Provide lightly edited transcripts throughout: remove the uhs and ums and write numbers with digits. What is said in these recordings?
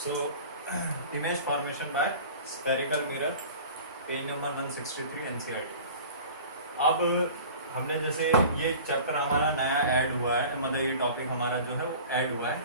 So image formation by spherical mirror, page number 163 NCERT। अब हमने जैसे ये चैप्टर हमारा नया ऐड हुआ है, मतलब ये टॉपिक हमारा जो है वो ऐड हुआ है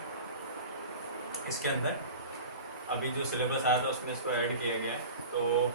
इसके अंदर। अभी जो सिलेबस आया था उसमें इसको ऐड किया गया है। तो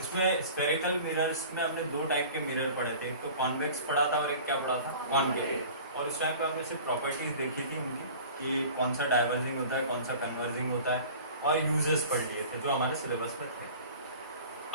इसमें स्फेरिकल मिरर्स में हमने दो टाइप के मिरर पढ़े थे, एक तो कॉन्वेक्स पढ़ा था और एक क्या पढ़ा था, कॉनकेव। और उस टाइम पे हमने सिर्फ प्रॉपर्टीज देखी थी उनकी कि कौन सा डाइवर्जिंग होता है, कौन सा कन्वर्जिंग होता है, और यूजेस पढ़ लिए थे जो हमारे सिलेबस में थे।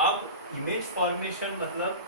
अब इमेज फॉर्मेशन मतलब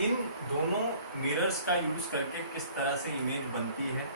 इन दोनों मिरर्स का यूज करके किस तरह से इमेज बनती है।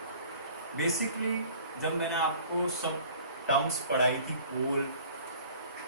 बेसिकली जब मैंने आपको सब टर्म्स पढ़ाई थी, pole,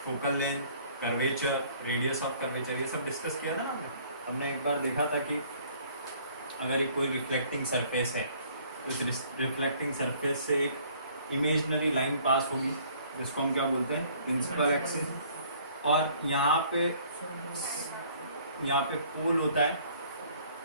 focal length, curvature, radius of curvature, ये सब डिस्कस किया था ना हमने एक बार देखा था कि अगर कोई रिफ्लेक्टिंग सरफेस है तो इस रिफ्लेक्टिंग सरफेस से एक इमेजनरी लाइन पास होगी जिसको हम क्या बोलते हैं, प्रिंसिपल एक्सिस। और यहाँ पे पोल होता है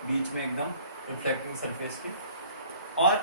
बीच में एकदम रिफ्लेक्टिंग सरफेस के। और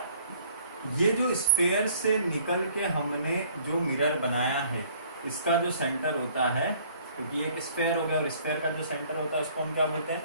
ये जो स्फेयर से निकल के हमने जो मिरर बनाया है इसका जो सेंटर होता है, क्योंकि एक स्फेयर हो गया और स्फेयर का जो सेंटर होता है उसको हम क्या बोलते हैं,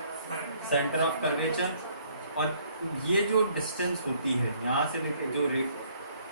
सेंटर ऑफ कर्वेचर। और ये जो डिस्टेंस होती है यहाँ से लेकर जो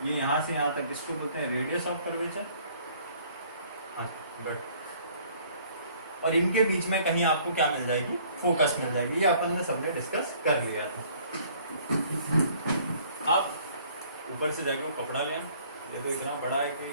ये यहाँ से यहाँ तक, इसको बोलते हैं रेडियस ऑफ कर्वेचर। हाँ बट और इनके बीच में कहीं आपको क्या मिल जाएगी, फोकस मिल जाएगी। ये अपन ने सबने डिस्कस कर लिया था। अब ऊपर से जाके वो कपड़ा लें, ये तो इतना बड़ा है कि,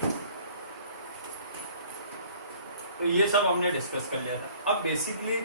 तो ये सब हमने डिस्कस कर लिया था। अब बेसिकली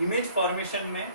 इमेज फॉर्मेशन में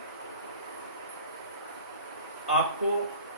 आपको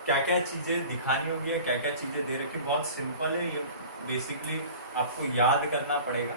क्या क्या चीजें दिखानी होगी, क्या क्या चीजें दे रखी, बहुत सिंपल है ये। बेसिकली आपको याद करना पड़ेगा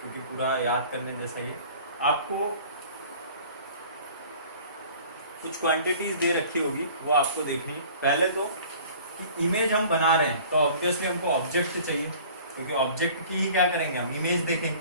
क्योंकि पूरा याद करने जैसा ही। आपको कुछ क्वांटिटीज दे रखी होगी वो आपको देखनी। पहले तो कि इमेज हम बना रहे हैं तो ऑब्वियसली हमको ऑब्जेक्ट चाहिए, क्योंकि ऑब्जेक्ट की ही क्या करेंगे हम, इमेज देखेंगे।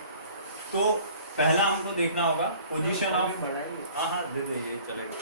तो पहला हमको देखना होगा पोजीशन ऑफ, हाँ हाँ दे देंगे चलेगा।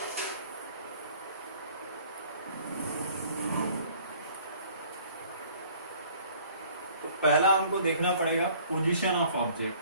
तो पहला हमको देखना पड़ेगा पोजीशन ऑफ ऑब्जेक्ट,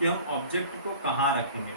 कि हम ऑब्जेक्ट को कहाँ रखेंगे।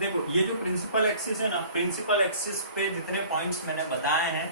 देखो ये जो प्रिंसिपल एक्सिस है ना, प्रिंसिपल एक्सिस पे जितने पॉइंट्स मैंने बताए हैं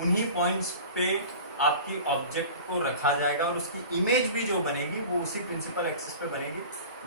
उन्हीं पॉइंट्स पे आपकी ऑब्जेक्ट को रखा जाएगा और उसकी इमेज भी जो बनेगी वो उसी प्रिंसिपल एक्सिस पे बनेगी।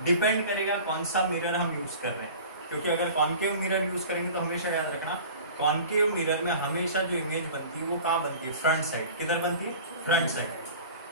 डिपेंड करेगा कौन सा मिरर हम यूज कर रहे हैं, क्योंकि अगर कॉनकेव मिरर यूज करेंगे तो हमेशा याद रखना कॉनकेव मिरर में हमेशा जो इमेज बनती है वो कहाँ बनती है, फ्रंट साइड। किधर बनती है, फ्रंट साइड।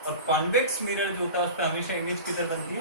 और कॉन्वेक्स मिरर जो होता है उस पर हमेशा इमेज किधर बनती है,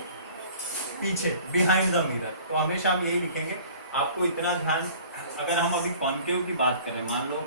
पीछे, बिहाइंड द मिरर। तो हमेशा हम यही लिखेंगे। आपको इतना ध्यान, अगर हम अभी कॉनकेव की बात करें, मान लो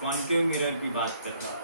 कॉनकेव मिरर की बात कर रहे हैं,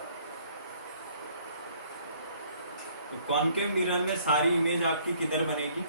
तो कॉनकेव मिरर में सारी इमेज आपकी किधर बनेगी,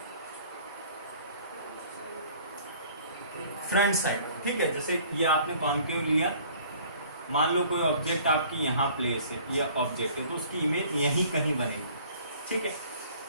फ्रंट साइड। ठीक है, जैसे ये आपने कॉनकेव लिया, मान लो कोई ऑब्जेक्ट आपकी यहाँ प्लेस है, ये ऑब्जेक्ट है तो उसकी इमेज यहीं कहीं बनेगी। ठीक है,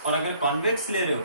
और अगर कॉन्वेक्स ले रहे हो,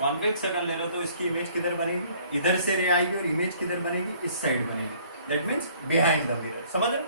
कॉन्वेक्स अगर ले लो तो इसकी इमेज किधर बनेगी, इधर से रे आएगी और इमेज किधर बनेगी, इस साइड बनेगी। That means behind the mirror. समझ रहे?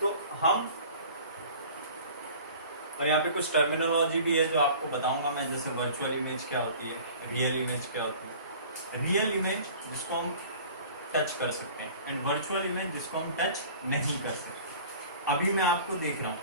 तो हम, और यहाँ पे कुछ टर्मिनोलॉजी भी है जो आपको बताऊंगा मैं, जैसे वर्चुअल इमेज क्या होती है, रियल इमेज क्या होती है। रियल इमेज जिसको हम टच कर सकते हैं एंड वर्चुअल इमेज जिसको हम टच नहीं कर सकते। अभी मैं आपको देख रहा हूँ,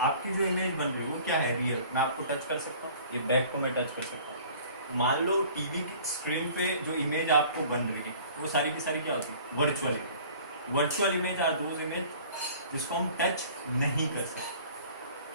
आपकी जो इमेज बन रही है वो क्या है, रियल। मैं आपको टच कर सकता हूँ, ये बैक को मैं टच कर सकता हूँ। मान लो टीवी की स्क्रीन पे जो इमेज आपको बन रही है वो सारी की सारी क्या होती है, virtual image. Virtual image are those image जिसको हम टच नहीं कर सकते।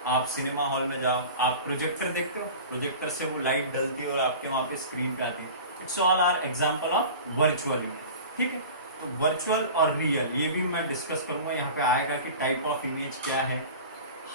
आप सिनेमा हॉल में जाओ, आप प्रोजेक्टर देखते हो, प्रोजेक्टर से वो लाइट डलती है और आपके वहाँ पे स्क्रीन पे आती है। It's all are example of virtual image. ठीक है, तो वर्चुअल और रियल ये भी मैं डिस्कस करूंगा। यहाँ पे आएगा कि टाइप ऑफ इमेज क्या है,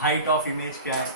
हाइट ऑफ इमेज क्या है,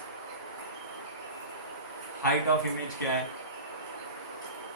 हाइट ऑफ इमेज क्या है।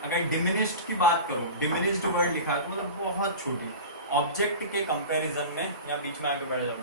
अगर डिमिनिश्ड की बात करूं, डिमिनिश्ड वर्ड लिखा है तो मतलब बहुत छोटी, ऑब्जेक्ट के कंपैरिजन में। यहाँ बीच में आके बैठ जाओ।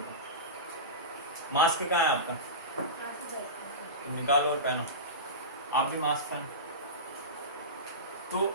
मास्क कहाँ है आपका, निकालो और पहनो। आप भी मास्क पहनो। तो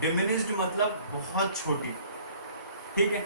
डिमिनिश्ड मतलब बहुत छोटी, ठीक है।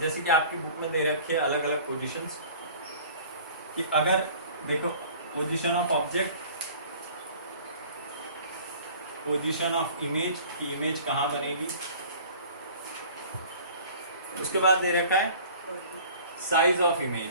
जैसे कि आपकी बुक में दे रखे हैं अलग अलग पोजीशंस, कि अगर देखो position of object, position of image की इमेज कहाँ बनेगी, उसके बाद दे रखा है साइज ऑफ इमेज,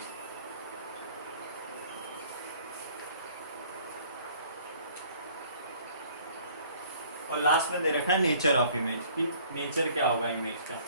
और लास्ट में दे रखा है नेचर ऑफ इमेज, कि नेचर क्या होगा इमेज का।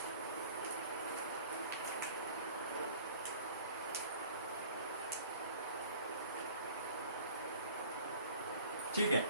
ठीक है।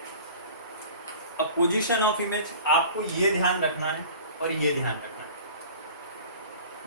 अब पोजीशन ऑफ इमेज आपको ये ध्यान रखना है और ये ध्यान रखना है।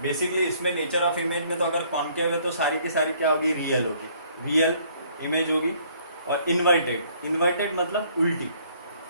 बेसिकली इसमें नेचर ऑफ इमेज में तो अगर कॉन्केव है तो सारी की सारी क्या होगी, रियल होगी, रियल इमेज होगी। और इन्वर्टेड, इन्वर्टेड मतलब उल्टी,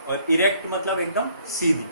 और इरेक्ट मतलब एकदम सीधी।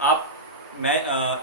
आप मैं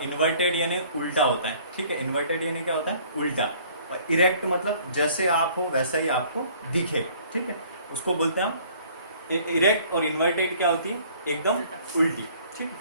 इन्वर्टेड यानी उल्टा होता है, ठीक है। इन्वर्टेड यानी क्या होता है, उल्टा। और इरेक्ट मतलब जैसे आप हो वैसा ही आपको दिखे, ठीक है। उसको बोलते हैं हम इरेक्ट। और इन्वर्टेड क्या होती है, एकदम उल्टी, ठीक।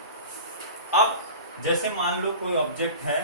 अब जैसे मान लो कोई ऑब्जेक्ट है,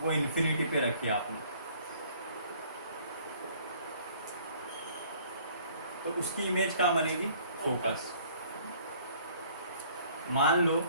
वो इन्फिनिटी पे रखी आपने, तो उसकी इमेज क्या बनेगी, फोकस। मान लो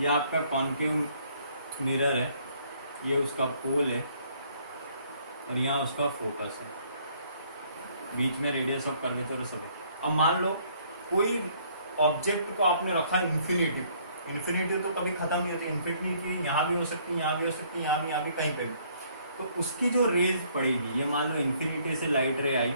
ये आपका कॉन्केव मिरर है, ये उसका पोल है, और यहाँ उसका फोकस है, बीच में रेडियस ऑफ कर्वेचर सब है। अब मान लो कोई ऑब्जेक्ट को आपने रखा इन्फिनिटी, इन्फिनिटी तो कभी खत्म नहीं होती, इन्फिनिटी यहाँ भी हो सकती है, यहाँ भी हो सकती है, यहाँ भी कहीं पे भी। तो उसकी जो रेज पड़ेगी, ये मान लो इन्फिनिटी से लाइट रे आई,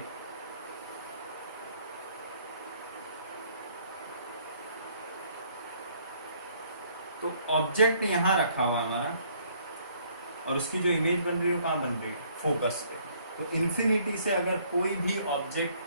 तो ऑब्जेक्ट यहाँ रखा हुआ हमारा, और उसकी जो इमेज बन रही है वो कहाँ बन रही है, फोकस पे। तो इन्फिनिटी से अगर कोई भी ऑब्जेक्ट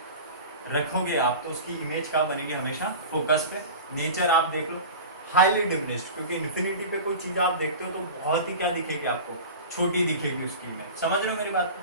रखोगे आप, तो उसकी इमेज कहाँ बनेगी, हमेशा फोकस पे। नेचर आप देख लो, हाईली डिमिनिश्ड, क्योंकि इन्फिनिटी पे कोई चीज आप देखते हो तो बहुत ही क्या दिखेगी आपको, छोटी दिखेगी उसकी इमेज। समझ रहे हो मेरी बात।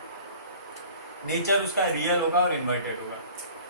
नेचर उसका रियल होगा और इन्वर्टेड होगा।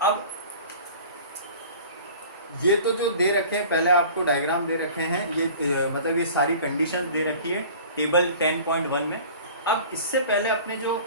अब ये तो जो दे रखे हैं, पहले आपको डायग्राम दे रखे हैं, ये मतलब ये सारी कंडीशन दे रखी है टेबल 10.1 में। अब इससे पहले अपने जो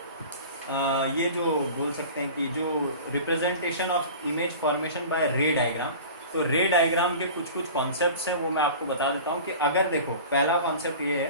ये जो बोल सकते हैं कि जो representation of image formation by रे डायग्राम, तो रे डायग्राम के कुछ कुछ कॉन्सेप्ट्स हैं, वो मैं आपको बता देता हूँ। कि अगर देखो, पहला कॉन्सेप्ट ये है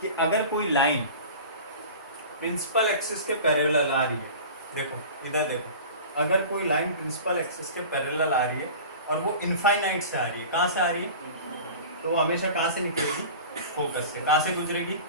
कि अगर कोई लाइन प्रिंसिपल एक्सिस के पैरेलल आ रही है, देखो इधर देखो, अगर कोई लाइन प्रिंसिपल एक्सिस के पैरेलल आ रही है और वो इनफाइनाइट से आ रही है, कहाँ से आ रही है, तो वो हमेशा कहाँ से निकलेगी, फोकस से। कहाँ से गुजरेगी,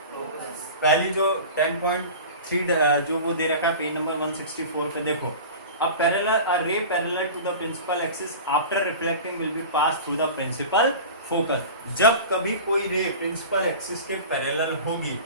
पहली जो 10.3 जो वो दे रखा है पेज नंबर 164 पे, देखो। अब parallel, a ray parallel to the principal axis after reflecting will be pass through the principal focus. जब कभी कोई रे प्रिंसिपल एक्सिस के पैरेलल होगी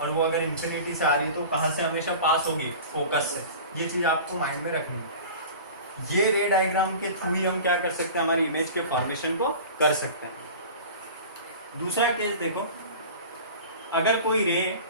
और वो अगर इंफिनिटी से आ रही है, तो कहाँ से हमेशा पास होगी, फोकस से। ये चीज आपको माइंड में रखनी है। ये रे डायग्राम के थ्रू ही हम क्या कर सकते हैं, हमारी इमेज के फॉर्मेशन को कर सकते हैं। दूसरा केस देखो, अगर कोई रे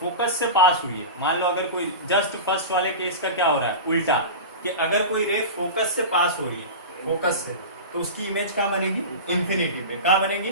फोकस से पास हुई है, मान लो अगर कोई, जस्ट फर्स्ट वाले केस का क्या हो रहा है, उल्टा, कि अगर कोई रे फोकस से पास हो रही है, फोकस से, तो उसकी इमेज क्या बनेगी, इन्फिनिटी पे। क्या बनेगी,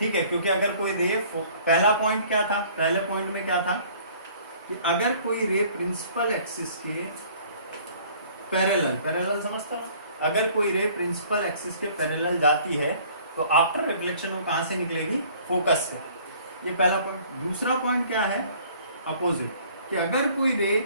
ठीक है। क्योंकि अगर कोई रे, पहला पॉइंट क्या था, पहले पॉइंट में क्या था कि अगर कोई रे प्रिंसिपल एक्सिस के पैरेलल, पैरेलल समझता हूँ, अगर कोई रे प्रिंसिपल एक्सिस के पैरेलल जाती है, तो आफ्टर रिफ्लेक्शन वो कहाँ से निकलेगी, फोकस से। ये पहला पॉइंट। दूसरा पॉइंट क्या है, अपोजिट, कि अगर कोई रे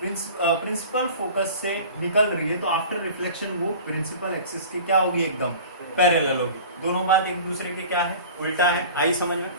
प्रिंसिपल फोकस से निकल रही है, तो आफ्टर रिफ्लेक्शन वो प्रिंसिपल एक्सिस की क्या होगी, एकदम पैरेलल होगी। दोनों बात एक दूसरे के क्या है, उल्टा है। आई समझ में।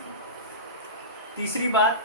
तीसरी बात,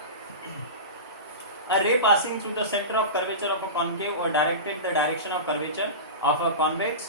a ray passing through the center of curvature of a concave or directed the direction of curvature of a convex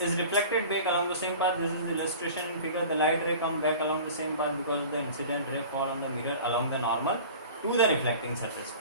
is reflected back along the same path. This is the illustration in figure. The light ray comes back along the same path because the incident ray fall on the mirror along the normal to the reflecting surface.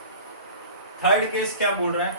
Third case क्या बोल रहा है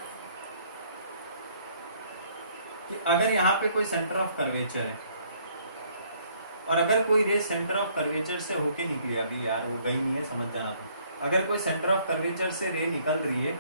कि अगर यहाँ पे कोई centre of curvature है और अगर कोई रे सेंटर ऑफ कर्वेचर से होके निकली, अभी यार वो गई नहीं है, समझ जाना। अगर कोई सेंटर ऑफ कर्वेचर से रे निकल रही है,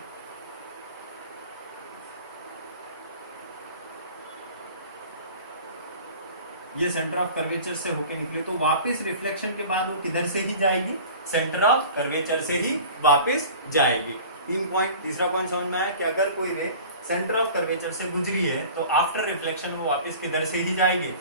ये सेंटर ऑफ कर्वेचर से होके निकले तो वापस रिफ्लेक्शन के बाद वो किधर से ही जाएगी, सेंटर ऑफ कर्वेचर से ही वापस जाएगी। 3 पॉइंट। तीसरा पॉइंट समझ में आया कि अगर कोई रे सेंटर ऑफ कर्वेचर से गुजरी है तो आफ्टर रिफ्लेक्शन वो वापस किधर से ही जाएगी,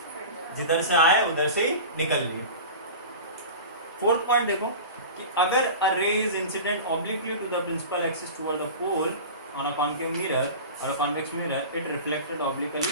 जिधर से आए उधर से ही निकल ली। 4th पॉइंट देखो कि अगर a ray is incident obliquely to the principal axis toward the pole on a concave mirror और a convex mirror, it reflected obliquely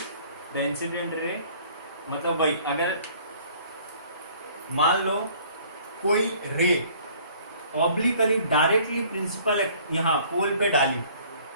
the incident ray. मतलब भाई अगर मान लो कोई रे ऑब्लिकली डायरेक्टली प्रिंसिपल यहाँ पोल पे डाली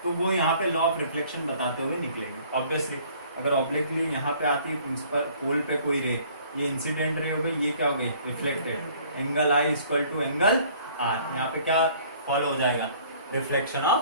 तो वो यहाँ पे लॉ ऑफ रिफ्लेक्शन बताते हुए निकलेगी। ऑब्वियसली अगर ऑब्लिकली यहाँ पे आती है प्रिंसिपल पोल पे कोई रे, ये इंसिडेंट रे हो गई, ये क्या हो गई, reflected. Angle I equal to angle R, यहाँ पे क्या फॉलो हो जाएगा, reflection of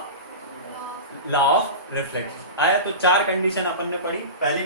law of reflection. आया तो 4 कंडीशन अपन ने पढ़ी। पहली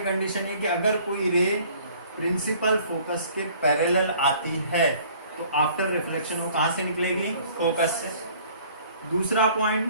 कंडीशन ये कि अगर कोई रे प्रिंसिपल फोकस के पैरेलल आती है तो आफ्टर रिफ्लेक्शन वो कहां से निकलेगी, फोकस से। दूसरा पॉइंट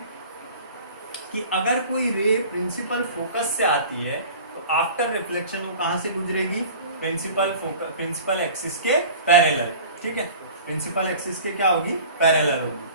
कि अगर कोई रे प्रिंसिपल फोकस से आती है तो आफ्टर रिफ्लेक्शन वो कहां से गुजरेगी, प्रिंसिपल एक्सिस के पैरेलल। ठीक है, प्रिंसिपल एक्सिस के क्या होगी, पैरेलल होगी।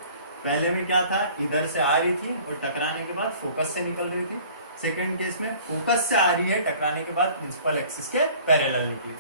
पहले में क्या था, इधर से आ रही थी और टकराने के बाद फोकस से निकल रही थी। सेकंड केस में फोकस से आ रही है, टकराने के बाद प्रिंसिपल एक्सिस के पैरेलल निकली।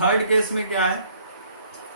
थर्ड केस में क्या है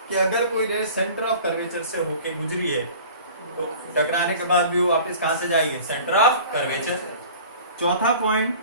कि अगर कोई रे सेंटर ऑफ कर्वेचर से होके गुजरी है तो टकराने के बाद भी वो वापस कहां से जाएगी, सेंटर ऑफ कर्वेचर। चौथा पॉइंट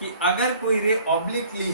कि अगर कोई रे ऑब्लिकली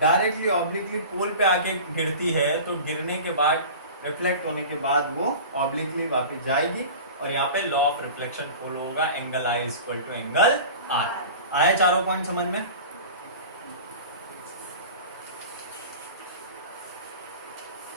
डायरेक्टली ऑब्लिकली पोल पे आके गिरती है तो गिरने के बाद रिफ्लेक्ट होने के बाद वो ऑब्लिकली वापस जाएगी और यहाँ पे लॉ ऑफ रिफ्लेक्शन फॉलो होगा, angle I equal to angle R. आया 4 पॉइंट समझ में।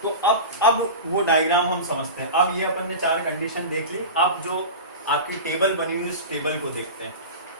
तो अब वो डायग्राम हम समझते हैं। अब ये अपन ने 4 कंडीशन देख ली। अब जो आपकी टेबल बनी हुई इस टेबल को देखते हैं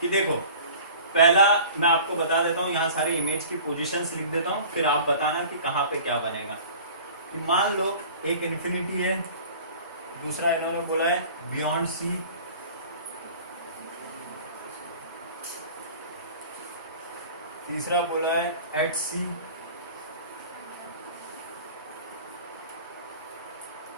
कि देखो, पहला मैं आपको बता देता हूँ, यहाँ सारे इमेज की पोजीशंस लिख देता हूँ, फिर आप बताना कि कहाँ पे क्या बनेगा। मान लो एक इन्फिनिटी है, दूसरा इन्होंने बोला है बियॉन्ड सी, तीसरा बोला है एट सी,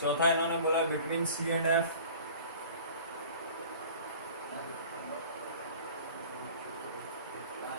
चौथा इन्होंने बोला बिटवीन सी एंड एफ,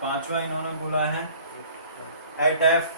पांचवा इन्होंने बोला है एट एफ,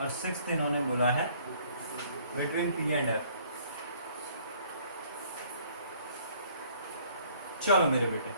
और 6th इन्होंने बोला है बिटवीन पी एंड एफ। चलो मेरे बेटे,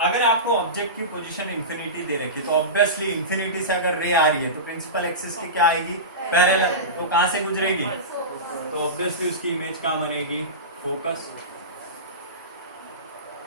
अगर आपको ऑब्जेक्ट की पोजीशन इंफिनिटी दे रखी तो ऑब्वियसली इंफिनिटी से अगर रे आ रही है तो प्रिंसिपल एक्सिस की क्या आएगी, पैरेलल। तो कहां से गुजरेगी, तो ऑब्वियसली उसकी इमेज कहां बनेगी, फोकस।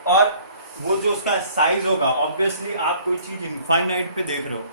और वो जो उसका साइज होगा, ऑब्वियसली आप कोई चीज इनफाइनाइट पे देख रहे हो,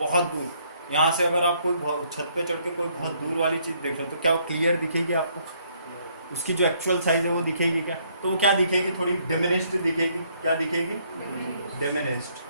बहुत दूर, यहाँ से अगर आप कोई छत पे चढ़ के कोई बहुत दूर वाली चीज देख रहे हो तो क्या वो क्लियर दिखेगी आपको, उसकी जो एक्चुअल साइज है वो दिखेगी क्या, तो वो क्या दिखेगी, थोड़ी डिमिनिश्ड दिखेगी। क्या दिखेगी, डिमिनिश्ड।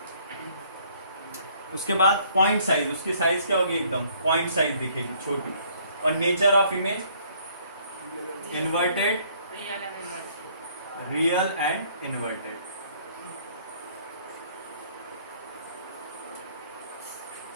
उसके बाद पॉइंट साइज, उसकी साइज क्या होगी, एकदम पॉइंट साइज दिखेगी, छोटी। और nature of image inverted, real and inverted.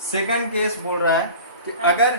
Second case बोल रहा है कि अगर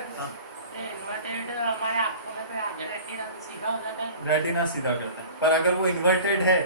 रेटिना सीधा करता है, पर अगर वो इन्वर्टेड है,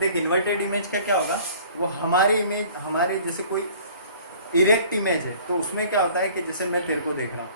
देख इन्वर्टेड इमेज का क्या होगा, वो हमारी इमेज, हमारे जैसे कोई इरेक्ट इमेज है तो उसमें क्या होता है कि जैसे मैं तेरे को देख रहा हूँ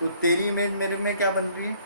तो तेरी इमेज मेरे में क्या बन रही है,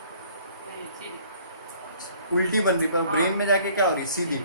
उल्टी बन रही है, पर ब्रेन में जाके क्या हो रही है, सीधी।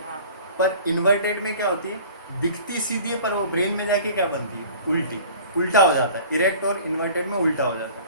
पर इन्वर्टेड में क्या होती है, दिखती सीधी है पर वो ब्रेन में जाके क्या बनती है, उल्टी, उल्टा हो जाता है। इरेक्ट और इन्वर्टेड में उल्टा हो जाता है।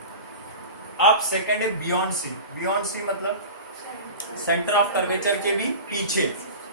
अब सेकंड है बियॉन्ड सी। बियॉन्ड सी मतलब सेंटर ऑफ कर्वेचर के भी पीछे।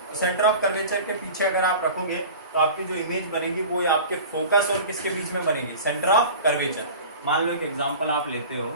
तो सेंटर ऑफ कर्वेचर के पीछे अगर आप रखोगे तो आपकी जो इमेज बनेगी वो आपके फोकस और किसके बीच में बनेगी, सेंटर ऑफ कर्वेचर। मान लो एक एग्जांपल आप लेते हो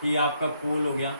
कि आपका पोल हो गया,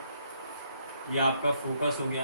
ये आपका फोकस हो गया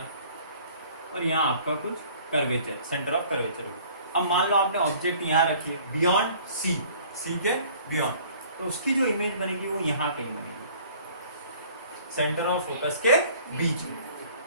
और यहाँ आपका कुछ कर्वेचर, सेंटर ऑफ कर्वेचर हो। अब मान लो आपने ऑब्जेक्ट यहाँ रखी बियॉन्ड सी, सी के बियॉन्ड, तो उसकी जो इमेज बनेगी वो यहाँ कहीं बनेगी, सेंटर ऑफ फोकस के बीच में।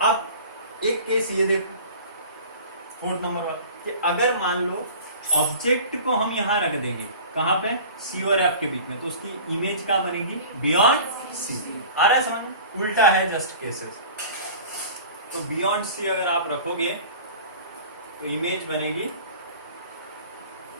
अब एक केस ये देखो, फोर्थ नंबर वाला, कि अगर मान लो ऑब्जेक्ट को हम यहां रख देंगे, कहां पे, सी और एफ के बीच में, तो उसकी इमेज क्या बनेगी, बियॉन्ड सी। आ रहा है समझ, उल्टा है जस्ट केसेस। तो बियॉन्ड सी अगर आप रखोगे तो इमेज बनेगी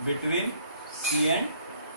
between C and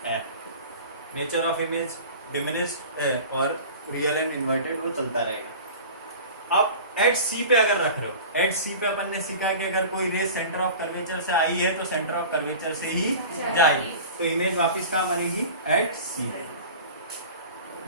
F. Nature of image diminished और रियल एंड इन्वर्टेड वो चलता रहेगा। अब एट सी पे अगर रख रहे हो, एट सी पे अपन ने सीखा कि अगर कोई रे सेंटर ऑफ कर्वेचर से आई है तो सेंटर ऑफ कर्वेचर से ही जाएगी, तो इमेज वापस कहां बनेगी, at C.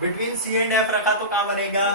Between C and F रखा तो कहां बनेगा,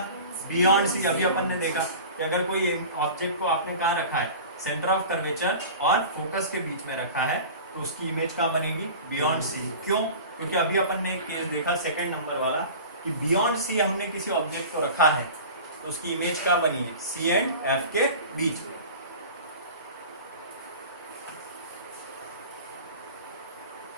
बियॉन्ड सी। अभी अपन ने देखा कि अगर कोई ऑब्जेक्ट को आपने कहां रखा है, सेंटर ऑफ कर्वेचर और फोकस के बीच में रखा है, तो उसकी इमेज कहां बनेगी, बियॉन्ड सी। क्यों, क्योंकि अभी अपन ने एक केस देखा सेकंड नंबर वाला कि बियॉन्ड सी हमने किसी ऑब्जेक्ट को रखा है तो उसकी इमेज क्या बनी है, सी एंड एफ के बीच में।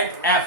एट एफ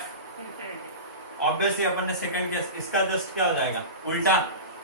ऑब्वियसली अपन ने सेकंड केस, इसका जस्ट क्या हो जाएगा, उल्टा,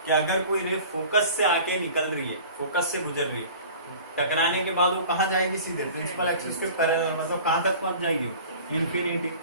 कि अगर कोई रे फोकस से आके निकल रही है, फोकस से गुजर रही है, टकराने के बाद वो कहां जाएगी, सीधे प्रिंसिपल एक्सिस के पैरेलल, मतलब कहां तक पहुंच जाएगी, इंफिनिटी।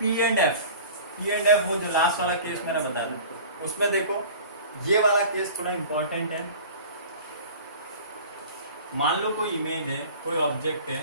पी एंड एफ वो जो लास्ट वाला केस मैंने बताया था, उसमें देखो ये वाला केस थोड़ा इंपॉर्टेंट है। मान लो कोई इमेज है, कोई ऑब्जेक्ट है,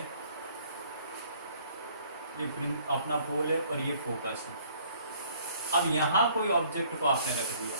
ये अपना पोल है और ये फोकस है। अब यहां कोई ऑब्जेक्ट को आपने रख दिया,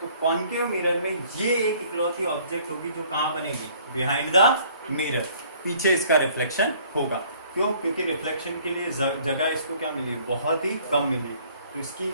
तो कॉन्केव मिरर में ये एक इकलौती ऑब्जेक्ट होगी जो कहां बनेगी, बिहाइंड द मिरर, पीछे इसका रिफ्लेक्शन होगा। क्यों, क्योंकि रिफ्लेक्शन के लिए जगह इसको क्या मिली, बहुत ही कम मिली। तो इसकी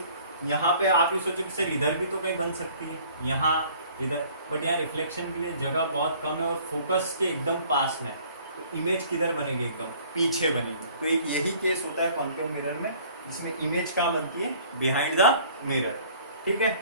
यहाँ पे आप ये सोचो सर इधर भी तो कहीं बन सकती है, यहाँ इधर, बट यहाँ रिफ्लेक्शन के लिए जगह बहुत कम है और फोकस के एकदम पास में, तो इमेज किधर बनेगी, एकदम पीछे बनेगी। तो एक यही केस होता है कॉन्केव मिरर में, जिसमें इमेज क्या बनती है, बिहाइंड द मिरर। ठीक है,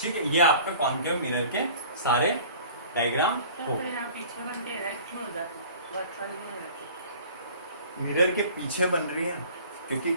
ठीक है, ये आपका कॉन्केव मिरर के सारे डायग्राम हो। मिरर के पीछे बन रही है क्योंकि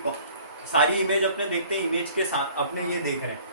सारी इमेज अपने देखते हैं, इमेज के साथ अपने ये देख रहे हैं,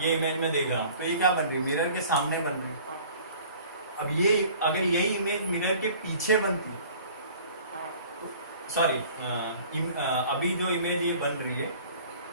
ये इमेज में देख रहा हूँ, तो ये क्या बन रही है, मिरर के सामने बन रही है। अब ये अगर यही इमेज मिरर के पीछे बनती, सॉरी अभी जो इमेज ये बन रही है,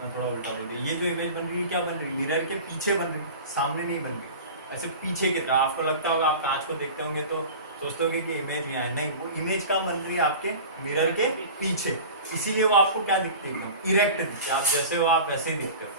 मैं थोड़ा उल्टा बोल दिया, ये जो इमेज बन रही है क्या बन रही है, मिरर के पीछे बन रही है, सामने नहीं बन रही, ऐसे पीछे की तरह। आपको लगता होगा, आप कांच को देखते होंगे तो सोचते होंगे कि इमेज यहाँ है, नहीं, वो इमेज कहाँ बन रही है, आपके मिरर के पीछे, इसीलिए वो आपको क्या दिखते, एकदम इरेक्ट दिखते, आप जैसे हो आप वैसे ही दिखते हो।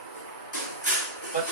पर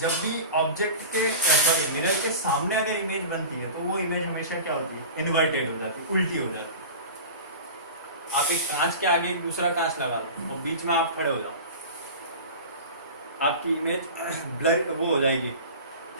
जब भी ऑब्जेक्ट के सॉरी मिरर के सामने अगर इमेज बनती है तो वो इमेज हमेशा क्या होती है, इन्वर्टेड हो जाती है, उल्टी हो जाती है। आप एक कांच के आगे एक दूसरा कांच लगा दो और बीच में आप खड़े हो जाओ, आपकी इमेज ब्लर वो हो जाएगी,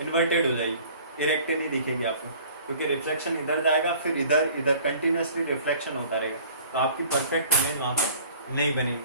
इन्वर्टेड हो जाएगी, इरेक्ट नहीं दिखेगी आपको, क्योंकि रिफ्लेक्शन इधर जाएगा, फिर इधर इधर कंटिन्यूअसली रिफ्लेक्शन होता रहेगा, तो आपकी परफेक्ट इमेज वहां पर नहीं बनेगी।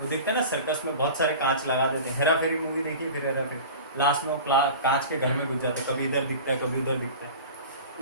वो देखते हैं ना सर्कस में बहुत सारे कांच लगा देते हैं, हेरा फेरी मूवी देखिए, फिर हेरा फेरी लास्ट में वो कांच के घर में घुस जाते हैं, कभी इधर दिखता है कभी उधर दिखता है,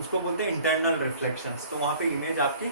उसको बोलते हैं इंटरनल रिफ्लेक्शंस। तो वहां पे इमेज आपकी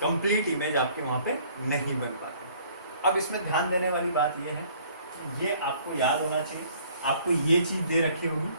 कंप्लीट इमेज आपके वहां पे नहीं बन पाती। अब इसमें ध्यान देने वाली बात यह है कि ये आपको याद होना चाहिए, आपको ये चीज दे रखी होगी,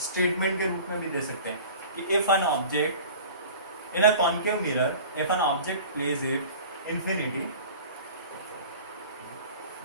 स्टेटमेंट के रूप में भी दे सकते हैं कि if an object in a concave mirror, if an object place it infinity,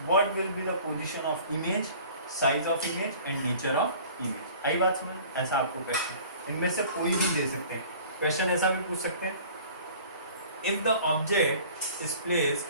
what will be the position of image, size of image and nature of image। आई बात समझ, ऐसा आपको क्वेश्चन इनमें से कोई भी दे सकते हैं। क्वेश्चन ऐसा भी पूछ सकते हैं, if the object is placed,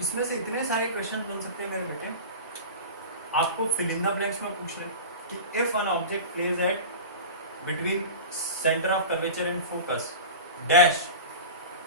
इसमें से इतने सारे क्वेश्चन बन सकते हैं मेरे बेटे, आपको फिल इन द ब्लैंक्स में पूछ रहे कि if an object placed at between center of curvature and focus dash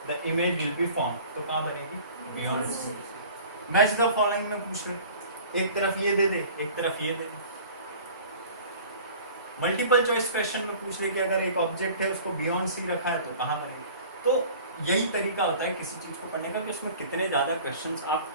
the image will be formed, तो कहाँ बनेगी, beyond। मैच द फॉलोइंग में पूछ रहे, एक तरफ ये दे दे एक तरफ ये दे दे। मल्टीपल चॉइस क्वेश्चन में पूछ ले कि अगर एक ऑब्जेक्ट है उसको बियॉन्ड सी रखा है तो कहां बनेगी। तो यही तरीका होता है किसी चीज को पढ़ने का कि उसमें कितने ज्यादा क्वेश्चंस आप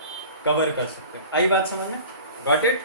कवर कर सकते हैं। आई बात समझ में, गॉट इट।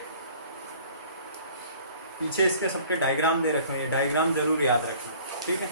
पीछे इसके सबके डायग्राम दे रखे हैं, ये डायग्राम जरूर याद रखना, ठीक है।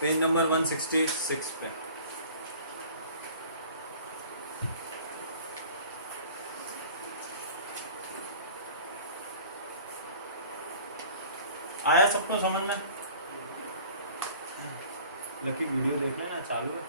पेज नंबर 166 पे आया सबको समझ में? लकी वीडियो देख लेना, चालू है।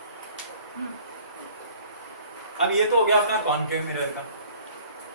अब ये तो हो गया अपना कॉनकेव मिरर का।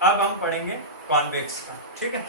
अब हम पढ़ेंगे कॉन्वेक्स का, ठीक है।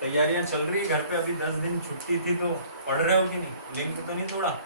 तैयारियां चल रही है घर पे, अभी 10 दिन छुट्टी थी तो पढ़ रहे हो कि नहीं? लिंक तो नहीं तोड़ा?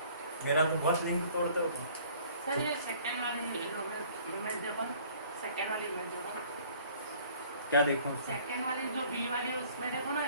मेरा तो बहुत लिंक तोड़ते हो तुम। सर ये सेकंड वाली इमेज देखो, सेकंड वाली इमेज देखो। क्या देखो? सेकंड वाली जो बी वाली उसमें देखो ना,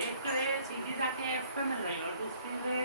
एक तो ये सीधी जाके एफ पे मिल रही है और दूसरी वे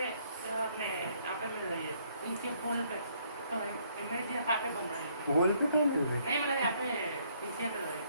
अपने यहाँ पे मिल रही है नीचे पोल पे। तो इमेज यहाँ पे बन रही है। पोल पे कहाँ मिल रही? नहीं मतलब यहाँ पे नीचे मिल रही है।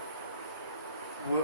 वो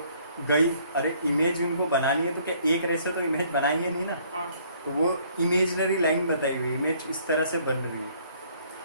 गई, अरे इमेज उनको बनानी है तो क्या एक रे से तो इमेज बनाएंगे नहीं ना। हाँ। तो वो इमेजनरी लाइन बताई हुई, इमेज इस तरह से बन रही है।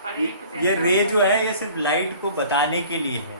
और ये रे जो है ये सिर्फ लाइट को बताने के लिए है।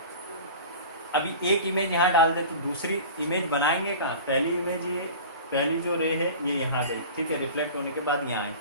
अभी एक इमेज यहाँ डाल दे तो दूसरी इमेज बनाएंगे कहाँ? पहली इमेज ये, पहली जो रे है ये यहाँ गई, ठीक है, रिफ्लेक्ट होने के बाद यहाँ आई।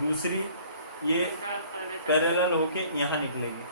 दूसरी ये पैरेलल होके यहाँ निकलेगी,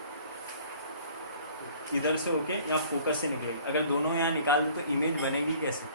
इधर से होके यहाँ फोकस से निकलेगी। अगर दोनों यहाँ निकाल दे तो इमेज बनेगी कैसे?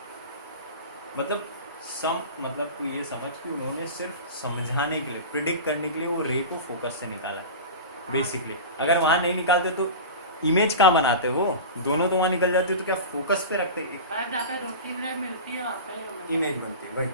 मतलब मतलब कोई ये समझ कि उन्होंने सिर्फ समझाने के लिए, प्रिडिक्ट करने के लिए वो रे को फोकस से निकाला है बेसिकली। अगर वहां नहीं निकालते तो इमेज कहाँ बनाते? वो दोनों तो वहां निकल जाते तो क्या फोकस पे रखते? मिलती है वहाँ पे इमेज बनती है भाई।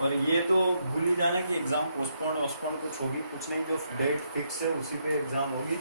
और ये तो भूल ही जाना कि एग्जाम पोस्टपोन कुछ होगी, कुछ नहीं, जो डेट फिक्स है उसी पे एग्जाम होगी।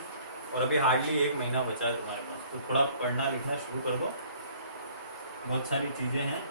और अभी हार्डली 1 महीना बचा है तुम्हारे पास, तो थोड़ा पढ़ना लिखना शुरू कर दो, बहुत सारी चीजें हैं।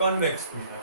कॉन्वेक्स मिरर,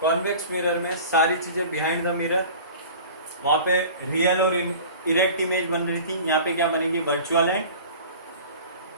कॉन्वेक्स मिरर में सारी चीजें बिहाइंड द मिरर। वहां पे रियल और इरेक्ट इमेज बन रही थी, यहाँ पे क्या बनेगी? वर्चुअल एंड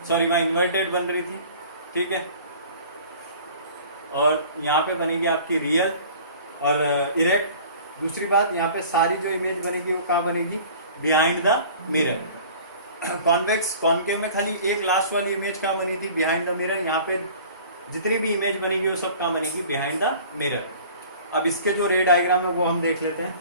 सॉरी वहां इन्वर्टेड बन रही थी, ठीक है। और यहाँ पे बनेगी आपकी रियल और इरेक्ट। दूसरी बात, यहाँ पे सारी जो इमेज बनेगी वो कहाँ बनेगी? Behind the mirror. Convex concave में खाली एक लास्ट वाली इमेज कहाँ बनी थी? Behind the mirror. यहाँ पे जितनी भी इमेज बनेगी वो सब कहाँ बनेगी? Behind the mirror. अब इसके जो रे डायग्राम है वो हम देख लेते हैं।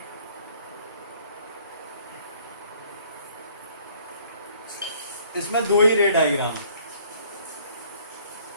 इसमें 2 ही रे डायग्राम है।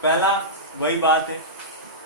पहला वही बात है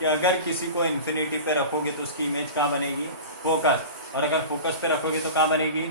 कि अगर किसी को इन्फिनिटी पे रखोगे तो उसकी इमेज कहाँ बनेगी? फोकस। और अगर फोकस पे रखोगे तो कहाँ बनेगी?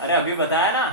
अरे अभी बताया ना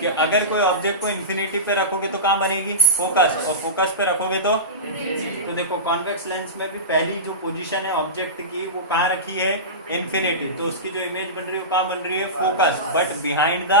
कि अगर कोई ऑब्जेक्ट को इन्फिनिटी पे रखोगे तो कहाँ बनेगी? फोकस। और फोकस पे रखोगे तो देखो कॉन्वेक्स लेंस में भी पहली जो पोजीशन है ऑब्जेक्ट की वो कहाँ रखी है? इन्फिनिटी। तो उसकी जो इमेज बन रही है वो कहाँ बन रही है? Focus, but behind the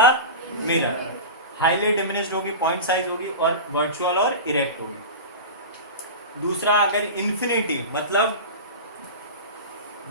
mirror. Highly diminished होगी, पॉइंट साइज होगी और वर्चुअल और इरेक्ट होगी। दूसरा, अगर इन्फिनिटी मतलब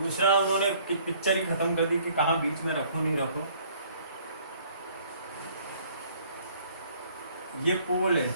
दूसरा उन्होंने पिक्चर ही खत्म कर दी कि कहाँ बीच में रखो नहीं रखो। ये पोल है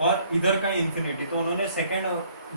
और इधर का इन्फिनिटी, तो उन्होंने सेकंड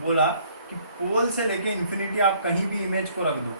बोला कि पोल से लेके इन्फिनिटी आप कहीं भी इमेज को रख दो,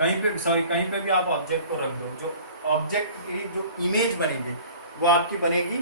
कहीं पे भी आप ऑब्जेक्ट को रख दो, जो ऑब्जेक्ट की जो इमेज बनेगी वो आपकी बनेगी,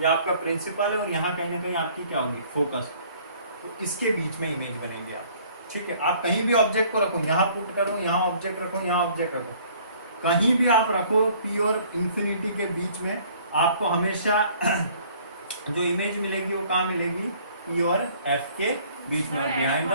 ये आपका प्रिंसिपल है और यहाँ कहीं ना कहीं आपकी क्या होगी? फोकस। तो इसके बीच में इमेज बनेगी आप, ठीक है। आप कहीं भी ऑब्जेक्ट को रखो, यहाँ पुट करो, यहाँ ऑब्जेक्ट रखो, यहाँ ऑब्जेक्ट रखो, कहीं भी आप रखो पी और इन्फिनिटी के बीच में आपको हमेशा जो इमेज मिलेगी वो कहाँ मिलेगी? पी और एफ के बीच में, बिहाइंड द।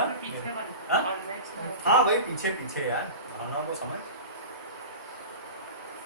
हाँ भाई पीछे पीछे यार, भावनाओं को समझ।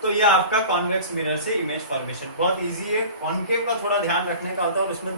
तो ये आपका कॉन्वेक्स मिरर से इमेज फॉर्मेशन बहुत इजी है। कॉनकेव का थोड़ा ध्यान रखने का होता है और उसमें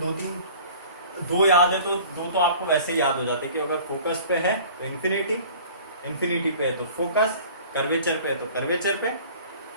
2 याद है तो 2 तो आपको वैसे ही याद हो जाते कि अगर फोकस पे है तो इन्फिनिटी पे है तो फोकस, कर्वेचर पे है तो कर्वेचर पे,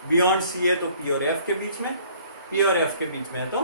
बियॉन्ड सी है तो पी और एफ के बीच में, पी और एफ के बीच में है तो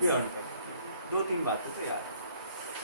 बियॉन्ड। 2-3 बातें तो यार।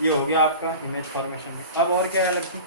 ये हो गया आपका इमेज फॉर्मेशन भी। अब और क्या है लगती,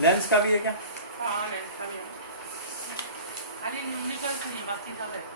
लेंस का भी है क्या? हाँ लेंस का भी है, खाली न्यूमेरिकल्स नहीं बाकी सब है।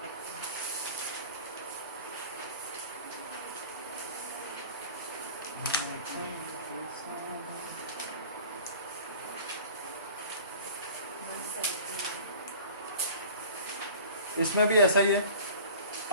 इसमें भी ऐसा ही है।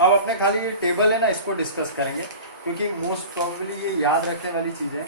अब अपने खाली ये टेबल है ना, इसको डिस्कस करेंगे क्योंकि मोस्ट प्रोबेबली ये याद रखने वाली चीज है।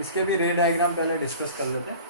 इसके भी रे डायग्राम पहले डिस्कस कर लेते हैं।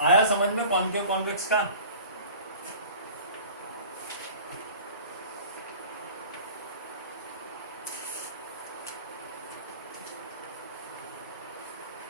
आया समझ में कॉनकेव कॉन्वेक्स का?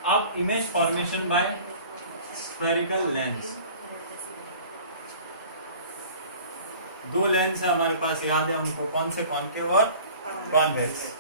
अब image formation by spherical lens. दो लेंस है हमारे पास, याद है हमको, कौन से? कॉनकेव और कॉन्वेक्स।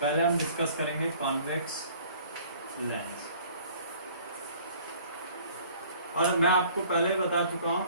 पहले हम डिस्कस करेंगे कॉन्वेक्स लेंस। और मैं आपको पहले बता चुका हूं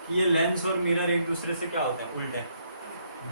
कि ये लेंस और मिरर एक दूसरे से क्या होते हैं, उल्टे।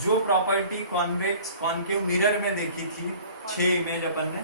जो प्रॉपर्टी कॉन्वेक्स कॉनकेव मिरर में देखी थी 6 इमेज अपन ने,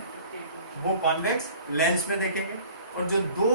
वो कॉन्वेक्स लेंस में देखेंगे। और जो 2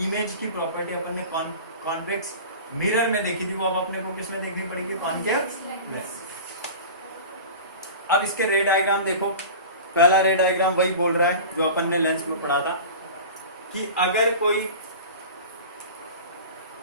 इमेज की प्रॉपर्टी अपन ने कॉन्वेक्स मिरर में देखी थी, वो अब अपने को किस में देखनी पड़ेगी, कॉनकेव लेंस। अब इसके रे डायग्राम देखो। पहला रे डायग्राम वही बोल रहा है जो अपन ने लेंस में पढ़ा था कि अगर कोई,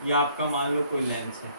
ये आपका मान लो कोई लेंस है,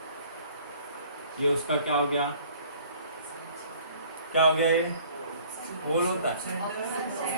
ये उसका क्या हो गया, क्या हो गया, ये होल होता है,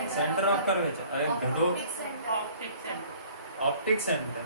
सेंटर ऑफ कर्वेचर। अरे घटो, ऑप्टिक सेंटर,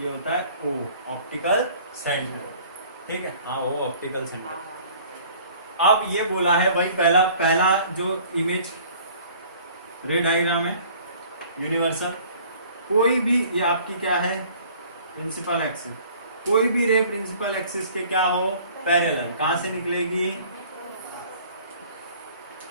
ये होता है ओ, ऑप्टिकल सेंटर। ठीक है, हाँ वो ऑप्टिकल सेंटर। अब ये बोला है वही पहला जो इमेज रे डायग्राम है यूनिवर्सल। कोई भी, ये आपकी क्या है, प्रिंसिपल एक्सिस। कोई भी रे प्रिंसिपल एक्सिस के क्या हो, पैरेलल। कहां से निकलेगी,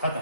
खत्म,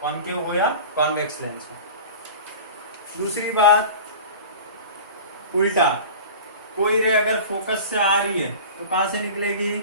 कॉनकेव हो या कॉन्वेक्स लेंस में। दूसरी बात, उल्टा, कोई रे अगर फोकस से आ रही है तो कहां से निकलेगी,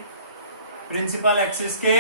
प्रिंसिपल एक्सिस के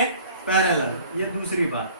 पैरेलल। ये दूसरी बात।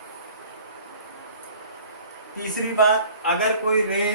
तीसरी बात, अगर कोई रे,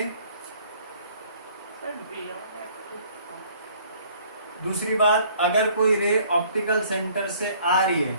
दूसरी बात, अगर कोई रे ऑप्टिकल सेंटर से आ रही है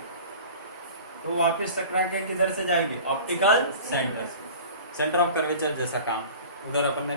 तो वापस टकरा के किधर से जाएगी, ऑप्टिकल सेंटर से। सेंटर ऑफ कर्वेचर जैसा काम उधर अपन ने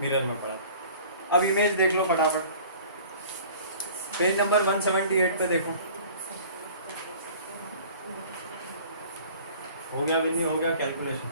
मिरर में पढ़ा। अब इमेज देख लो फटाफट, पेज नंबर 178 पे देखो। हो गया विन्नी, हो गया कैलकुलेशन,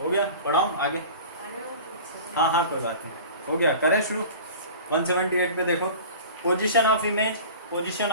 हो गया, बढ़ाओ आगे। हाँ हाँ कोई बात नहीं, हो गया, करें शुरू। 178 पे देखो, position of image, position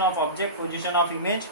of object, position of image.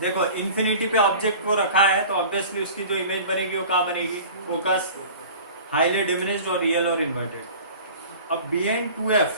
देखो इन्फिनिटी पे ऑब्जेक्ट को रखा है तो ऑब्वियसली उसकी जो इमेज बनेगी वो कहाँ बनेगी, फोकस, हाईली डिमिनिश्ड और रियल और इन्वर्टेड। अब बिहाइंड 2f,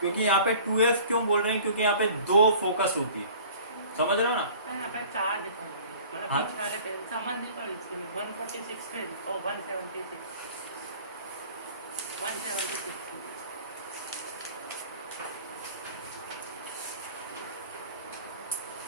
क्योंकि यहाँ पे 2f क्यों बोल रहे हैं, क्योंकि यहाँ पे 2 फोकस होती है, समझ रहे हो ना। हाँ।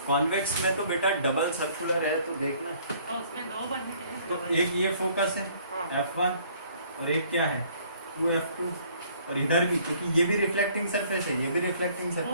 कॉन्वेक्स में तो बेटा डबल सर्कुलर है, तो देखना, तो उसमें 2 बनने चाहिए। तो एक ये फोकस है f1 और एक क्या है 2f2, और इधर भी, क्योंकि ये भी रिफ्लेक्टिंग सरफेस है, ये भी रिफ्लेक्टिंग सरफेस।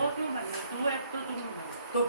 तो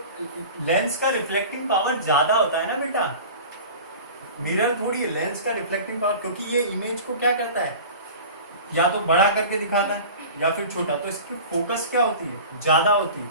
लेंस का रिफ्लेक्टिंग पावर ज्यादा होता है ना बेटा, मिरर थोड़ी है। लेंस का रिफ्लेक्टिंग पावर, क्योंकि ये इमेज को क्या करता है, या तो बड़ा करके दिखाता है या फिर छोटा, तो इसकी फोकस क्या होती है, ज्यादा होती है।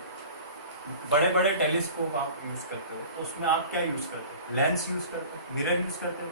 बड़े बड़े टेलीस्कोप आप यूज करते हो तो उसमें आप क्या यूज करते हो? लेंस यूज करते हो, मिरर यूज करते हो।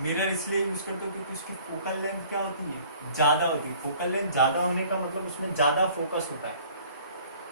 मिरर इसलिए यूज करते हो क्योंकि उसकी फोकल लेंथ क्या होती है? ज्यादा होती है। फोकल लेंथ ज्यादा होने का मतलब उसमें ज्यादा फोकस होता है,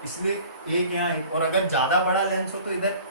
इसलिए एक यहाँ एक। और अगर ज्यादा बड़ा लेंस हो तो इधर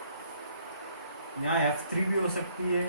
यहाँ f3 भी हो सकती है,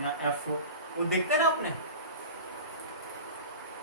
यहाँ f4। वो देखते हैं ना आपने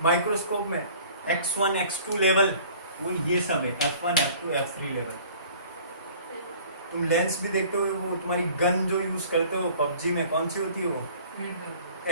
माइक्रोस्कोप में x1 x2 लेवल, वो ये सब है f1 f2 f3 लेवल। तुम लेंस भी देखते हो, वो तुम्हारी गन जो यूज करते हो पबजी में कौन सी होती है वो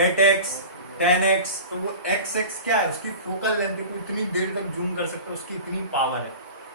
8x 10x, तो वो xx क्या है? उसकी फोकल लेंथ है, इतनी देर तक जूम कर सकते हो, उसकी इतनी पावर है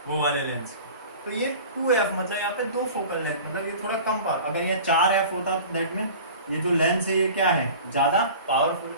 वो वाले लेंस। तो ये 2f मतलब यहाँ पे 2 फोकल लेंथ, मतलब ये थोड़ा कम पावर। अगर ये 4f होता तो दैट मीन ये जो लेंस है ये क्या है? ज्यादा पावरफुल।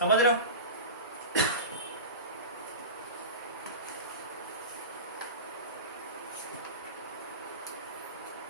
समझ रहे हो?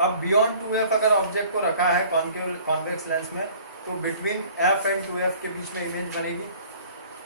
अब बियॉन्ड 2f अगर ऑब्जेक्ट को रखा है कॉन्वेक्स लेंस में, तो बिटवीन f एंड 2f के बीच में इमेज बनेगी।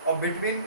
और बिटवीन,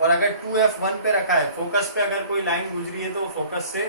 और अगर 2f 1 पे रखा है, फोकस पे अगर कोई लाइन गुजरी है तो वो फोकस से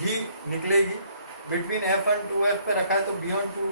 ही निकलेगी। बिटवीन f एंड 2f पे रखा है तो बियॉन्ड 2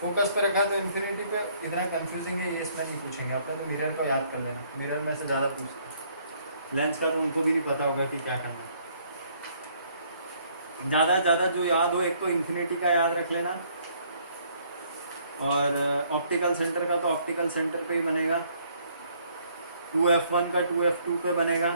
फोकस पे रखा है तो इन्फिनिटी पे। इतना कंफ्यूजिंग है ये, इसमें नहीं पूछेंगे, अपने तो मिरर को याद कर लेना, मिरर में से ज्यादा पूछते हैं। लेंस का तो उनको भी नहीं पता होगा कि क्या करना है। ज्यादा जो याद हो, एक तो इन्फिनिटी का याद रख लेना, और ऑप्टिकल सेंटर का तो ऑप्टिकल सेंटर पे ही बनेगा, 2f1 का 2f2 पे बनेगा।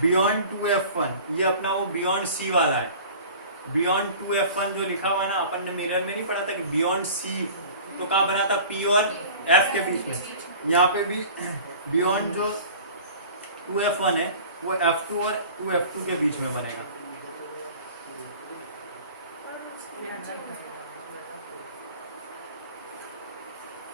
बियॉन्ड 2f1 ये अपना वो बियॉन्ड सी वाला है। बियॉन्ड 2f1 जो लिखा हुआ है ना, अपन ने मिरर में नहीं पढ़ा था कि बियॉन्ड सी, तो कहाँ बना था? p और f के बीच में। यहाँ पे भी बियॉन्ड जो 2f1 है वो f2 और 2f2 के बीच में बनेगा।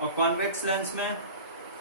और कॉन्वेक्स लेंस में,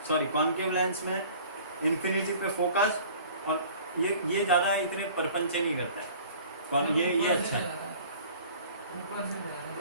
सॉरी कॉन्केव लेंस में इन्फिनिटी पे फोकस, और ये ज्यादा इतने परपंचे नहीं करता है। ये अच्छा है।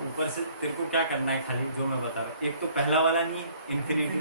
ऊपर से तेरे को क्या करना है खाली, जो मैं बता रहा हूँ, एक तो पहला वाला नहीं इन्फिनिटी,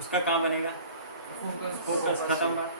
उसका कहाँ बनेगा? फोकस खत्म बात।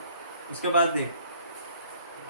उसके बाद देख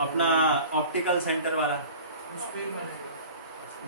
अपना ऑप्टिकल सेंटर वाला,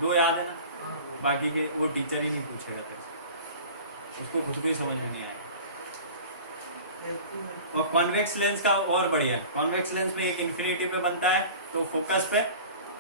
दो याद है ना, बाकी के वो टीचर ही नहीं पूछेगा तेरे से, उसको खुद को ही समझ में नहीं आएगा। और कॉन्वेक्स लेंस का और बढ़िया, कॉन्वेक्स लेंस में एक इन्फिनिटी पे बनता है तो फोकस पे,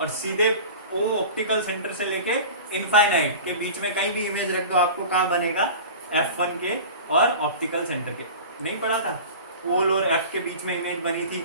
और सीधे वो ऑप्टिकल सेंटर से लेके इनफाइनाइट के बीच में कहीं भी इमेज रख दो, आपको कहाँ बनेगा? f1 के और ऑप्टिकल सेंटर के। नहीं पढ़ा था? पोल और f के बीच में इमेज बनी थी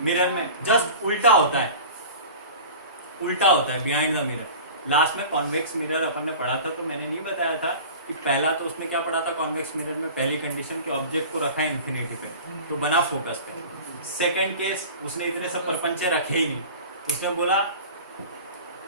मिरर में, जस्ट उल्टा होता है, उल्टा होता है बिहाइंड द मिरर। लास्ट में कॉन्वेक्स मिरर अपन ने पढ़ा था, तो मैंने नहीं बताया था कि पहला तो उसमें क्या पढ़ा था कॉन्वेक्स मिरर में, पहली कंडीशन कि ऑब्जेक्ट को रखा है इन्फिनिटी पे तो बना फोकस पे। सेकंड केस उसने इतने सब परपंचे रखे ही नहीं, उसने बोला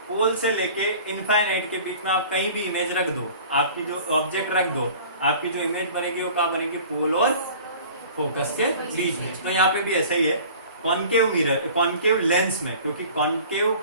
पोल से लेके इनफाइनाइट के बीच में आप कहीं भी इमेज रख दो, आपकी जो ऑब्जेक्ट रख दो, आपकी जो इमेज बनेगी वो कहाँ बनेगी? पोल और फोकस के बीच में। तो यहाँ पे भी ऐसा ही है कॉन्केव मिरर, कॉन्केव लेंस में, क्योंकि कॉन्केव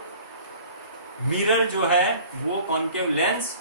मिरर जो है वो कॉन्केव लेंस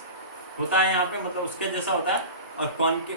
होता है यहाँ पे, मतलब उसके जैसा होता है, और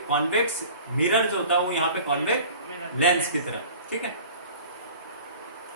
कॉन्वेक्स मिरर जो होता है वो यहाँ पे कॉन्वेक्स लेंस की तरह। ठीक है,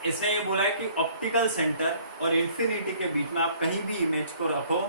इसने ये बोला है कि ऑप्टिकल सेंटर और इन्फिनिटी के बीच में आप कहीं भी इमेज को रखो,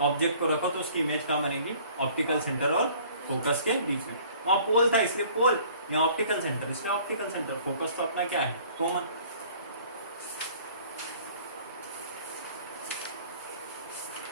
ऑब्जेक्ट को रखो, तो उसकी इमेज कहाँ बनेगी? ऑप्टिकल सेंटर और फोकस के बीच में। वहां पोल था इसलिए पोल, यहाँ ऑप्टिकल सेंटर इसलिए ऑप्टिकल सेंटर। फोकस तो अपना क्या है? कॉमन।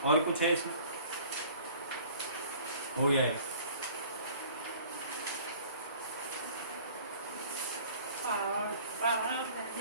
और कुछ है इसमें? हो गया है।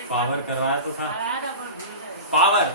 पावर करवाया तो था, पावर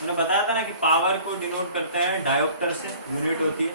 मैंने बताया था ना कि पावर को डिनोट करते हैं डायोप्टर से, यूनिट होती है,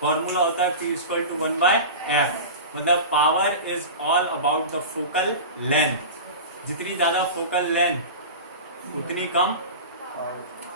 फॉर्मूला होता है P = 1/f, मतलब power is all about the focal length. जितनी ज्यादा फोकल लेंथ उतनी कम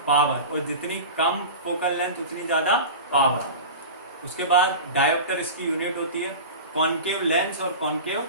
पावर, और जितनी कम फोकल लेंथ उतनी ज्यादा पावर। उसके बाद डायोप्टर इसकी यूनिट होती है। कॉन्केव लेंस और कॉन्केव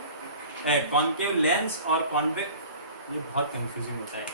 लेंस और कॉन्वेक्स, ये बहुत कंफ्यूजिंग होता है,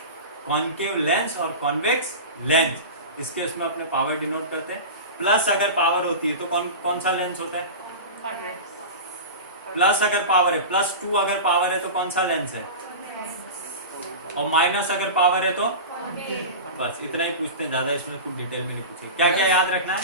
कॉन्केव लेंस और कॉन्वेक्स लेंस, इसके उसमें अपने पावर डिनोट करते हैं। प्लस अगर पावर होती है तो कौन सा लेंस होता है? प्लस अगर पावर है, +2 अगर पावर है तो कौन सा लेंस है, और माइनस अगर पावर है तो बस इतना ही पूछते हैं, ज्यादा इसमें कुछ डिटेल में नहीं पूछे। क्या क्या याद रखना है,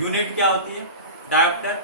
यूनिट क्या होती है डायोप्टर,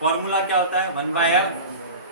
फॉर्मूला क्या होता है 1/f,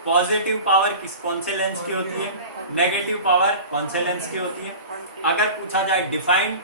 पॉजिटिव पावर कौन से लेंस की होती है, नेगेटिव पावर कौन से लेंस की होती है। अगर पूछा जाए डिफाइन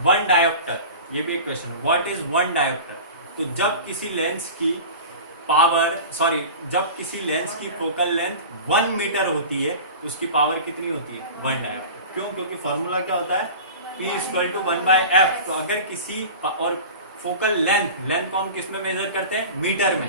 वन डायोप्टर, ये भी एक question, what is one dioptre, तो जब किसी लेंस की जब किसी लेंस की फोकल लेंथ 1 मीटर होती है तो उसकी पावर कितनी होती है 1 डायोप्टर। क्यों, क्योंकि फॉर्मूला क्या होता है P = 1/f। तो अगर किसी और फोकल लेंथ को हम किस में मेजर करते हैं, मीटर में,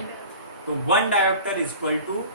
तो 1 dioptre is equal to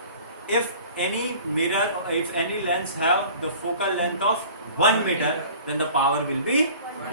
if any lens have the focal length of 1 meter then the power will be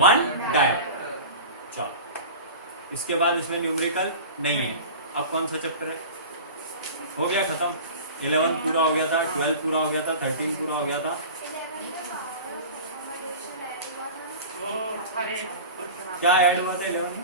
1 diopter। चलो, इसके बाद इसमें न्यूमेरिकल नहीं है। अब कौन सा चैप्टर है, हो गया खत्म, 11 पूरा हो गया था, 12 पूरा हो गया था, 13 पूरा हो गया था। क्या ऐड हुआ था 11 में,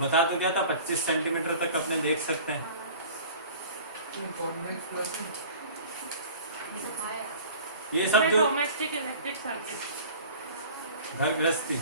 बता तो क्या था, 25 सेंटीमीटर तक अपने देख सकते हैं। ये सब जो घर गृहस्थी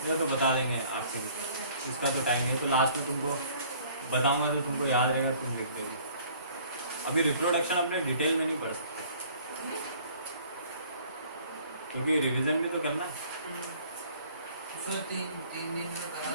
ये तो बता देंगे आपके, उसका तो टाइम है, तो लास्ट में तुमको बताऊंगा तो तुमको याद रहेगा, तुम लिख देंगे। अभी रिप्रोडक्शन अपने डिटेल में नहीं पढ़ सकते क्योंकि रिवीजन भी तो करना है। तीन दिन में करा,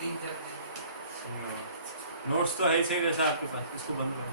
3-4 दिन नोट्स तो है ही सही वैसे आपके पास, इसको बंद करो।